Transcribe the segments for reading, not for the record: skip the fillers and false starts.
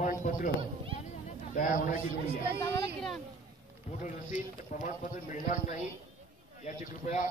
प्रमाणपत्र तयार होण्याची नोंद घ्या। फोटो नसेल तर प्रमाणपत्र मिळणार नाही याची कृपया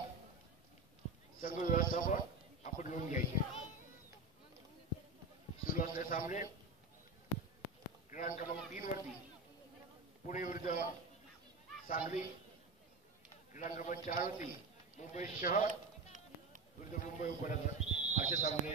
संघ व्यवस्थापन आपण नोंद घ्यायची। सुरू असलेले सामने क्रमांक 3 वरती पुणे विरुद्ध सांगली, क्रमांक 4 वरती मुंबई शहर विरुद्ध मुंबई उपनगर असे सामने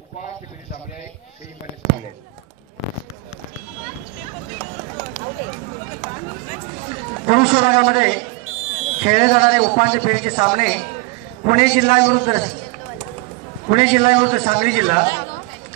उपांत्य फेरी सामने आहे, सेमीफायनल सामने आहे। पुरुष विभागामध्ये खेळले जाणारे उपांत्य फेरीचे सामने पुणे जिल्हा विरुद्ध सांगली जिल्हा,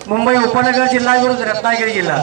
मुंबई उपनगर जिल्हा विरुद्ध रत्नागिरी जिल्हा,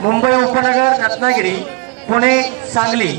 मुंबई उपनगर रत्नागिरी पुणे सांगली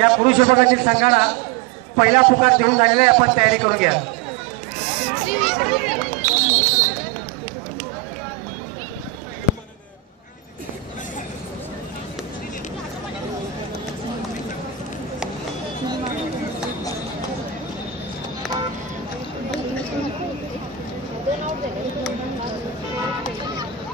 या पुरुष विभागातील संघांना पहिला पुकार देऊन झालेला आहे। आपण तयारी करून घ्या।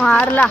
मारला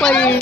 पडली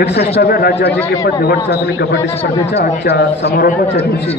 61व्या राज्य अजिंक्यपद निवड चाचणी कबड्डी स्पर्धेच्या आजच्या समारोपाच्या दिवशी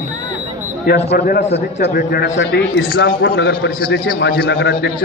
या स्पर्धेला सदिच्छा भेट देण्यासाठी इस्लामपूर नगर परिषदेचे माजी नगराध्यक्ष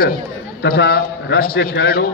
तथा राष्ट्रीय खेळाडू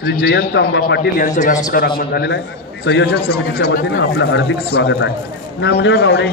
श्री जयंत आंबा पाटील यांचं व्यासपीठावर आगमन झालेलं आहे। संयोजन समितीच्या वतीने आपलं हार्दिक स्वागत आहे। नामदेव गावडे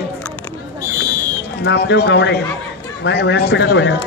व्यासपीठात होत्या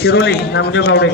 शिरोली नामदेव गावडे।